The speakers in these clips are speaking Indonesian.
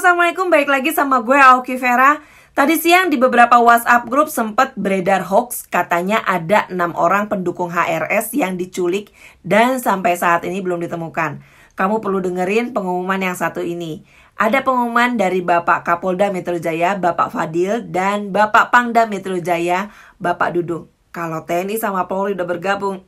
assalamualaikum, balik lagi sama gue Aoki Vera. Tadi siang di beberapa WhatsApp grup sempat beredar hoax, katanya ada 6 orang pendukung HRS yang diculik dan sampai saat ini belum ditemukan. Kamu perlu dengerin pengumuman yang satu ini. Ada pengumuman dari Bapak Kapolda Metro Jaya, Bapak Fadil, dan Bapak Pangdam Metro Jaya, Bapak Dudung. Kalau TNI sama Polri udah bergabung,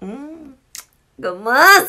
gemes.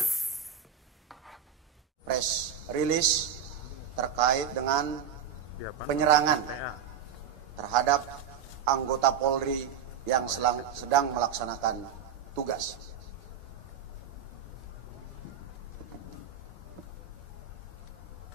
Press release terkait dengan penyerangan terhadap anggota Polri yang sedang melaksanakan tugas.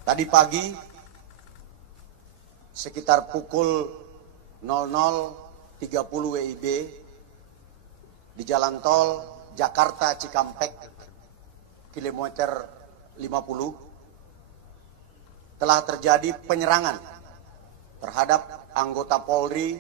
Tadi pagi sekitar pukul 00.30 WIB di jalan tol Jakarta Cikampek kilometer 50 telah terjadi penyerangan terhadap anggota Polri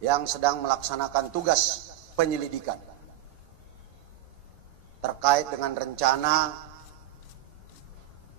yang sedang melaksanakan tugas penyelidikan terkait dengan rencana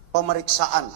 pemeriksaan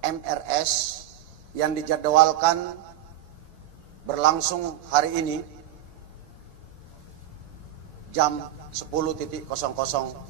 MRS yang dijadwalkan berlangsung hari ini jam 10.00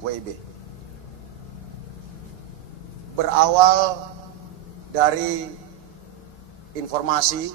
WIB. Berawal dari informasi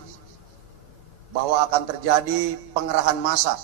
bahwa akan terjadi pengerahan massa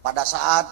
pada saat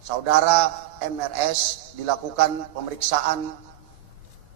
saudara MRS dilakukan pemeriksaan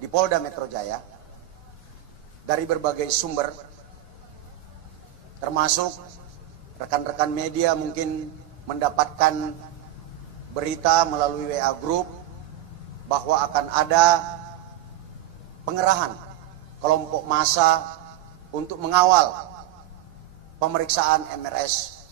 di Polda Metro Jaya dari berbagai sumber, termasuk rekan-rekan media mungkin mendapatkan berita melalui WA Group bahwa akan ada pengerahan kelompok massa untuk mengawal pemeriksaan MRS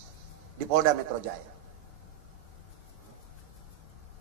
di Polda Metro Jaya.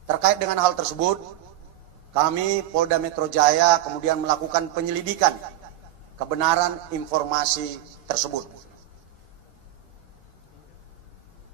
Terkait dengan hal tersebut, kami Polda Metro Jaya kemudian melakukan penyelidikan kebenaran informasi tersebut.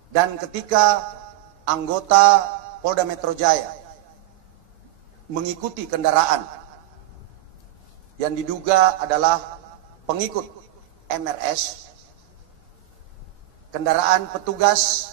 Dan ketika anggota Polda Metro Jaya mengikuti kendaraan yang diduga adalah pengikut MRS, kendaraan petugas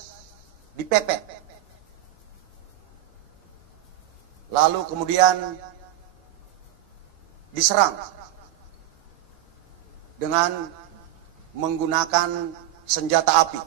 dipepet, lalu kemudian diserang dengan menggunakan senjata api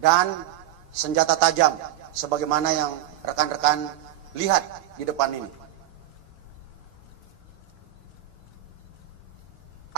dan senjata tajam sebagaimana yang rekan-rekan lihat di depan ini.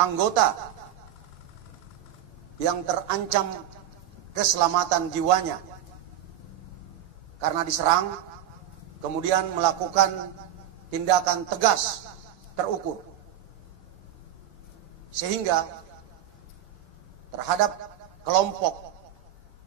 Anggota yang terancam keselamatan jiwanya karena diserang kemudian melakukan tindakan tegas terukur, sehingga terhadap kelompok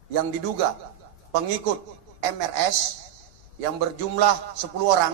yang diduga pengikut MRS yang berjumlah 10 orang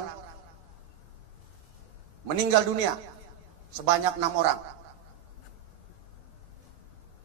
meninggal dunia sebanyak 6 orang.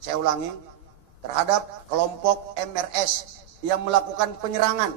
Saya ulangi, terhadap kelompok MRS yang melakukan penyerangan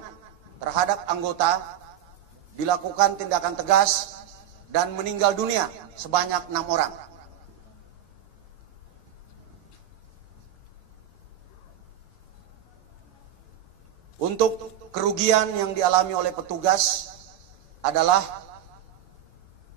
terhadap anggota dilakukan tindakan tegas dan meninggal dunia sebanyak 6 orang. Untuk kerugian yang dialami oleh petugas adalah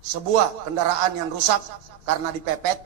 sebuah kendaraan yang rusak karena dipepet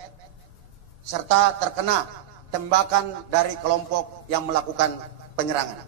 serta terkena tembakan dari kelompok yang melakukan penyerangan.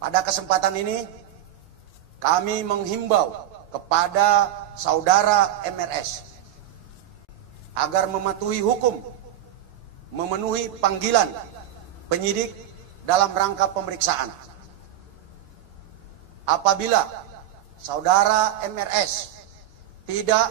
Pada kesempatan ini kami menghimbau kepada saudara MRS agar mematuhi hukum, memenuhi panggilan penyidik dalam rangka pemeriksaan. Apabila saudara MRS tidak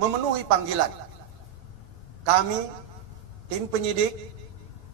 memenuhi panggilan, kami tim penyidik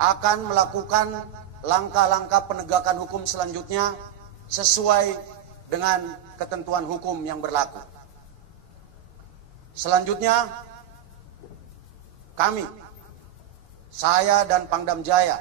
akan melakukan langkah-langkah penegakan hukum selanjutnya sesuai dengan ketentuan hukum yang berlaku. Selanjutnya, kami, saya dan Pangdam Jaya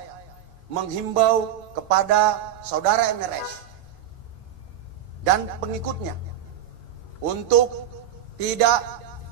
menghimbau kepada saudara MRS dan pengikutnya untuk tidak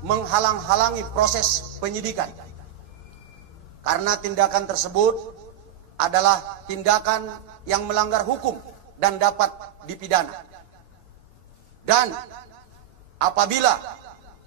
menghalang-halangi proses penyidikan. Karena tindakan tersebut adalah tindakan yang melanggar hukum dan dapat dipidana. Dan apabila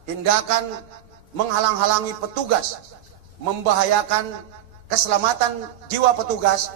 tindakan menghalang-halangi petugas membahayakan keselamatan jiwa petugas,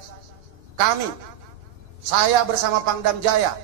saya bersama Pangdam Jaya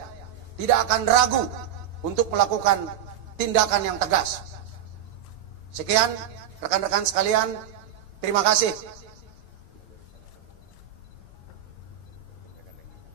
tidak akan ragu untuk melakukan tindakan yang tegas. Sekian rekan-rekan sekalian, terima kasih.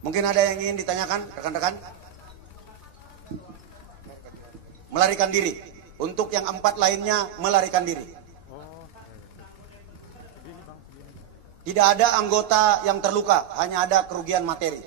Mungkin ada yang ingin ditanyakan rekan-rekan? Melarikan diri. Untuk yang 4 lainnya melarikan diri. Tidak ada anggota yang terluka, hanya ada kerugian materi.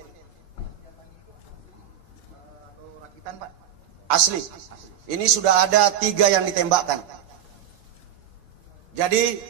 Asli. Ini sudah ada 3 yang ditembakkan. Jadi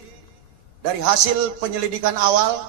dari hasil penyelidikan awal,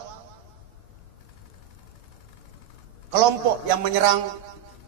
kelompok yang menyerang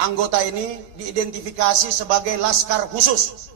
anggota ini diidentifikasi sebagai Laskar Khusus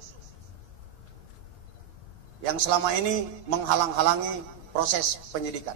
yang selama ini menghalang-halangi proses penyidikan.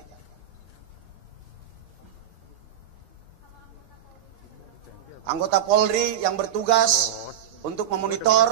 Anggota Polri yang bertugas untuk memonitor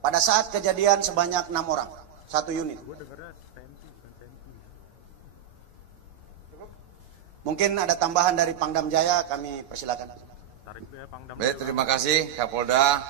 pada saat kejadian sebanyak 6 orang, 1 unit. Mungkin ada tambahan dari Pangdam Jaya, kami persilakan. Baik, terima kasih Kapolda.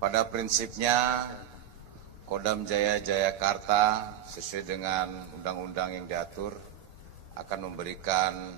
Pada prinsipnya Kodam Jaya Jayakarta sesuai dengan undang-undang yang diatur akan memberikan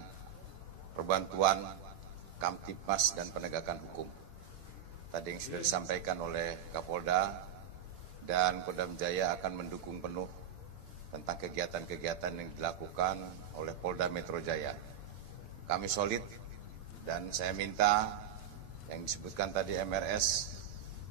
perbantuan Kamtibmas dan penegakan hukum. Tadi yang sudah disampaikan oleh Kapolda, dan Kodam Jaya akan mendukung penuh tentang kegiatan-kegiatan yang dilakukan oleh Polda Metro Jaya. Kami solid dan saya minta yang disebutkan tadi MRS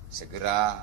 segera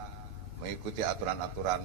mengikuti aturan-aturan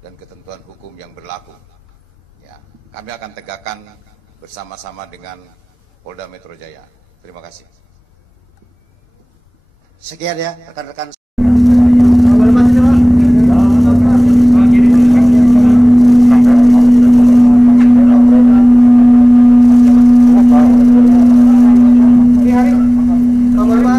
dan ketentuan hukum yang berlaku. Ya, kami akan tegakkan bersama-sama dengan Polda Metro Jaya. Terima kasih. Sekian ya rekan-rekan.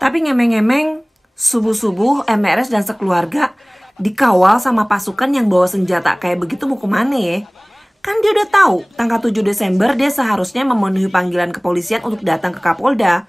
Tapi ngemeng-ngemeng, subuh-subuh MRS dan sekeluarga dikawal sama pasukan yang bawa senjata kayak begitu mau kemana ya? Kan dia udah tahu tanggal 7 Desember dia seharusnya memenuhi panggilan kepolisian untuk datang ke Kapolda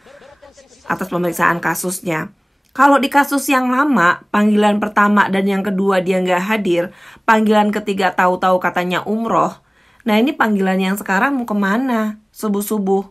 atas pemeriksaan kasusnya. Kalau di kasus yang lama, panggilan pertama dan yang kedua dia nggak hadir, panggilan ketiga tahu-tahu katanya umroh. Nah ini panggilan yang sekarang mau kemana? Subuh-subuh.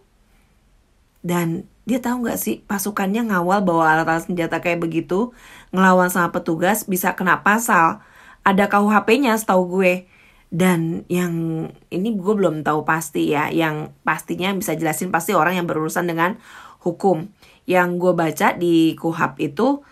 Dan dia tahu nggak sih pasukannya ngawal bawa alat-alat senjata kayak begitu, ngelawan sama petugas bisa kena pasal. Ada KUHP-nya setahu gue. Dan yang ini gue belum tahu pasti ya. Yang pastinya bisa jelasin pasti orang yang berurusan dengan hukum. Yang gue baca di KUHP itu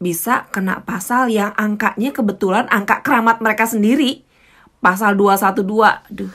bisa kena pasal yang angkanya kebetulan angka keramat mereka sendiri. Pasal 212. Aduh.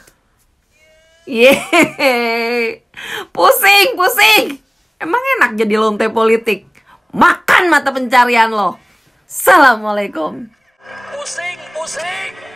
Yeay. Pusing. Emang enak jadi lonte politik. Makan mata pencarian lo. Assalamualaikum. Pusing.